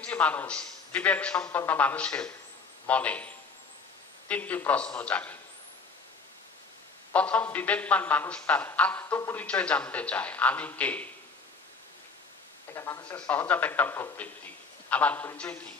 প্রতিটি মানুষ, বিবেক সম্পন্ন মানুষের মনে তিনটি প্রশ্ন জাগে। প্রথম, বিবেকবান মানুষ তার আত্মপরিচয় জানতে চায়, আমি কে। এটা মানুষের সহজাত একটা প্রবৃত্তি। আমার পরিচয় কি,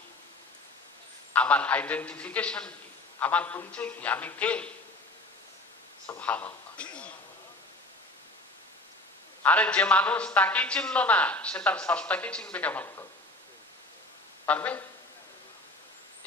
আমার আইডেন্টিফিকেশন কি, আমার পরিচয় কি, আমি কে। সুবহানাল্লাহ। আরে যে মানুষ তাকেই চিনল না, সে তার স্রষ্টাকে চিনবে কেমন করে পারবে?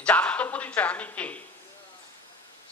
যে আত্মপরিচয়, আমি কে।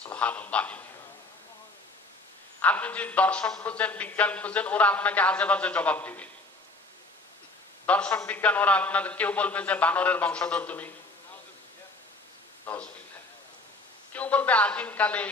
সুবহানাল্লাহ। আপনি যদি দর্শন খুঁজেন, বিজ্ঞান খুঁজেন, ওরা আপনাকে আজে বাজে জবাব দিবে। দর্শন বিজ্ঞান ওরা আপনাদের কেউ বলবে যে বানরের বংশধর তুমি, কেউ বলবে আদিম কালে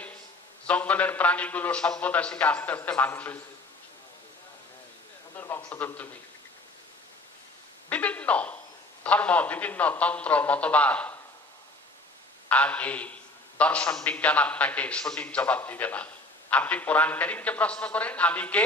জঙ্গলের প্রাণীগুলো সভ্যতা শিখে আস্তে আস্তে মানুষ হয়েছে, ওদের বংশধর তুমি। বিভিন্ন ধর্ম, বিভিন্ন তন্ত্র, মতবাদ আর এই দর্শন বিজ্ঞান আপনাকে সঠিক জবাব দিবে না। আপনি কোরআন কারীমকে প্রশ্ন করেন, আমি কে,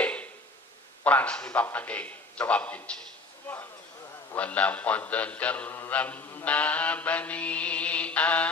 কোরআন শরীফ আপনাকে জবাব দিচ্ছে। ওয়ালাকাদ কাররামনা বনি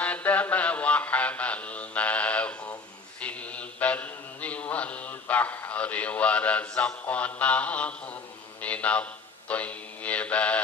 আদম ওয়া হামালনাহুম ফিল বাররি ওয়াল বাহরি ওয়া রাযাকনাহুম মিনাত তাইয়্যিবাত।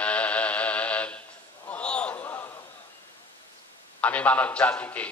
আমি মানব জাতিকে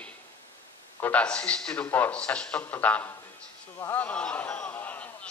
গোটা সৃষ্টির উপর শ্রেষ্ঠত্ব দান করেছি,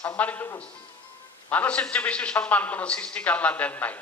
সম্মানিত করছি। মানুষের চেয়ে বেশি সম্মান কোন সৃষ্টিকে আল্লাহ দেন নাই।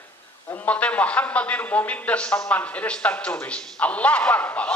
উম্মতে মুহাম্মাদীর মুমিনদের সম্মান ফেরেশতার চেয়েও বেশি। আল্লাহু আকবার।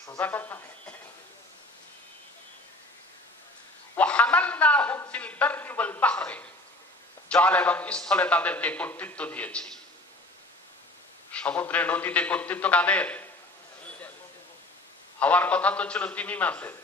সোজা কথা। ওয়া হামালনাহুম ফিল বাররি ওয়াল বাহরি, জল এবং স্থলে তাদেরকে কর্তৃত্ব দিয়েছি। সমুদ্রে নদীতে কর্তৃত্ব কাদের? হওয়ার কথা তো ছিল তিমি মাছের।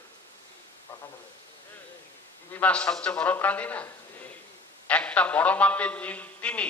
তিমি মাছ সবচেয়ে বড় প্রাণী না? একটা বড় মাপের নীল তিমি,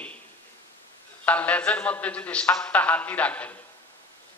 তার লেজের মধ্যে যদি 7টা হাতি রাখেন,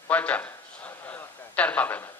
কয়টা? টের পাবে না।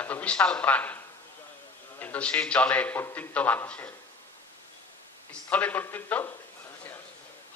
এত বিশাল প্রাণী, কিন্তু সেই জলে কর্তৃত্ব মানুষের, স্থলে কর্তৃত্ব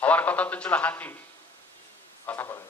হওয়ার কথা তো ছিল হাতি। কথা বলেন,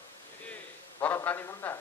বড় প্রাণী কোনটা?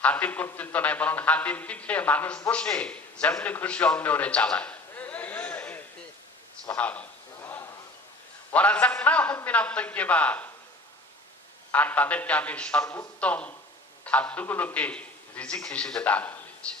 হাতির কর্তৃত্ব নাই, বরং হাতির পিঠে মানুষ বসে যেমনি খুশি অমনি ওরে চালায়। সুবহানাল্লাহ। ওয়া রাযাকনাহুম মিনাত তাইয়্যিবাত, আর তাদেরকে আমি সর্বোত্তম খাদ্যগুলোকে রিজিক হিসেবে দান করেছি।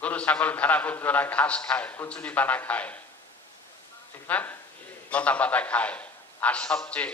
গরু, ছাগল, ভেড়া, বকরি ওরা ঘাস খায়, কচুরি পানা খায়, ঠিক না? লতা পাতা খায়। আর সবচেয়ে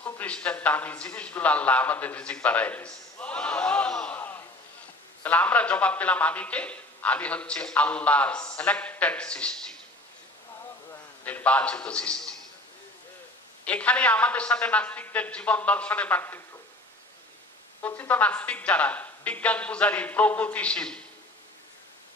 খুপৃষ্টের দামি জিনিসগুলো আল্লাহ আমাদের রিজিক বাড়ায় দিয়েছে। তাহলে আমরা জবাব দিলাম, আমি কে? আমি হচ্ছে আল্লাহর সিলেক্টেড সৃষ্টি, নির্বাচিত সৃষ্টি। এখানে আমাদের সাথে নাস্তিকদের জীবন দর্শনে পার্থক্য। কথিত নাস্তিক যারা, বিজ্ঞান পূজারী, প্রগতিশীল,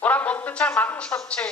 ওরা বলতে চায় মানুষ হচ্ছে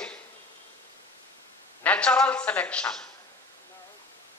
ন্যাচারাল সিলেকশন,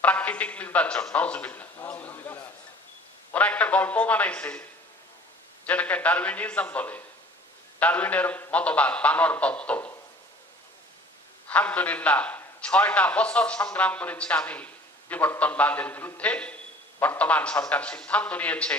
প্রাকৃতিক নির্বাচন। নাউজুবিল্লাহ। ওরা একটা গল্প বানাইছে যেটাকে ডারউইনিজম বলে, ডারউইনের মতবাদ, বানর তত্ত্ব। আলহামদুলিল্লাহ 6টা বছর সংগ্রাম করেছি আমি বিবর্তনবাদের বিরুদ্ধে। বর্তমান সরকার সিদ্ধান্ত নিয়েছে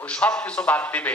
ওই সব কিছু বাদ দিবে,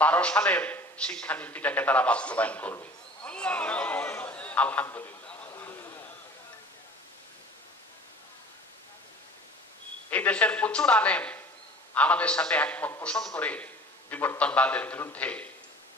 12 সালের শিক্ষানীতিটাকে তারা বাস্তবায়ন করবে। আলহামদুলিল্লাহ। এই দেশের প্রচুর আলেম আমাদের সাথে একমত পোষণ করে বিবর্তনবাদের বিরুদ্ধে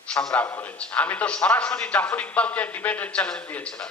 সংগ্রাম করেছে। আমি তো সরাসরি জাফর ইকবালকে ডিবেটের চ্যালেঞ্জ দিয়েছিলাম,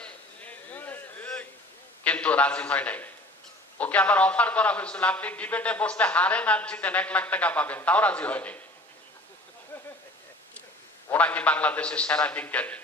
কিন্তু রাজি হয় নাই। ওকে আবার অফার করা হয়েছিল, আপনি ডিবেটে বসলে হারেন আর জিতেন 1 লাখ টাকা পাবেন, তাও রাজি হয়নি। ওরা কি বাংলাদেশের সেরা বিজ্ঞানী?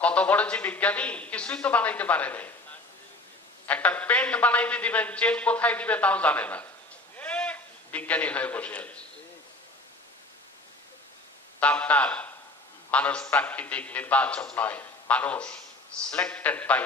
কত বড় যে বিজ্ঞানী, কিছুই তো বানাইতে পারে নাই। একটা পেন্ট বানাইতে দিবেন, চেন কোথায় দিবে তাও জানে না, বিজ্ঞানী হয়ে বসে আছে। আপনার মানুষ প্রাকৃতিক নির্বাচন নয়, মানুষ সিলেক্টেড বাই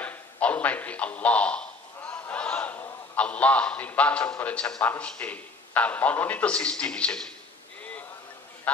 অলমাইটি আল্লাহ। আল্লাহ নির্বাচন করেছেন মানুষকে তার মনোনীত সৃষ্টি হিসেবে।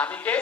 আমি কে?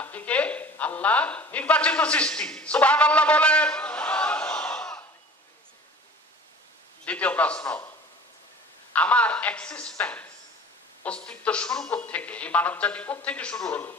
আপনি কে? আল্লাহ নির্বাচিত সৃষ্টি। সুবহানাল্লাহ বলেন। দ্বিতীয় প্রশ্ন, আমার এক্সিস্টেন্স, অস্তিত্ব শুরু থেকে, এই মানব জাতি থেকে শুরু হলো?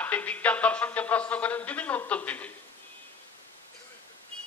আপনি বিজ্ঞান দর্শনকে প্রশ্ন করেন, বিভিন্ন উত্তর দিবে।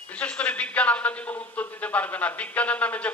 বিশেষ করে বিজ্ঞান আপনাকে কোনো উত্তর দিতে পারবে না। বিজ্ঞানের নামে যে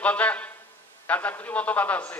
গাঁজাখুরি মতবাদ আছে,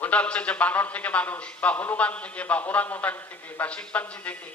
ওটা হচ্ছে যে বানর থেকে মানুষ, বা হনুমান থেকে, বা ওরাংওটাং থেকে, বা শিম্পাঞ্জি থেকে,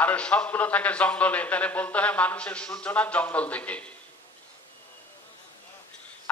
আর সবগুলো থাকে জঙ্গলে। তাহলে বলতে হয় মানুষের সূচনা জঙ্গল থেকে।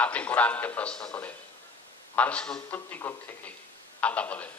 আপনি কোরআনকে প্রশ্ন করেন, মানুষের উৎপত্তি থেকে? আল্লাহ বলেন,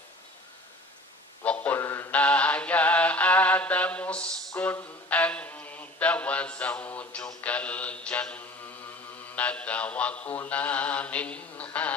وَقُلْنَا يَا آدَمُ اسْكُنْ أَنْتَ وَزَوْجُكَ الْجَنَّةَ وَكُلَا مِنْهَا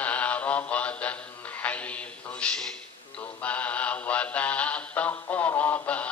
رَغَدًا حَيْثُ شِئْتُمَا وَلَا تَقْرَبَا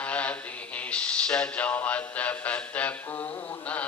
هَذِهِ الشَّجَرَةَ فَتَكُونَا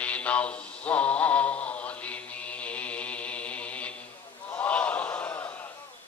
مِنَ الظَّالِمِينَ।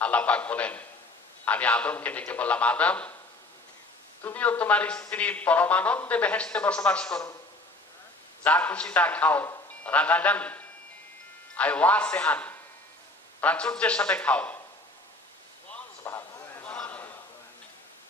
আল্লাহ পাক বলেন, আমি আদমকে ডেকে বললাম, আদম, তুমিও তোমার স্ত্রীর পরমানন্দে বেহেশতে বসবাস করো, যা খুশি তা খাও, রাগাদান আই ওয়াসিআন, প্রাচুর্যের সাথে খাও,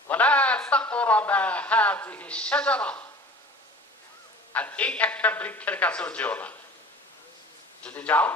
ওয়ালা তাকরাবা হাযিহি শাজারা, আর এই একটা বৃক্ষের কাছেও যেও না। যদি যাও,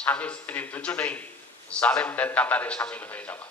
স্বামী স্ত্রী দুজনেই জালেমদের কাতারে শামিল হয়ে যাবা।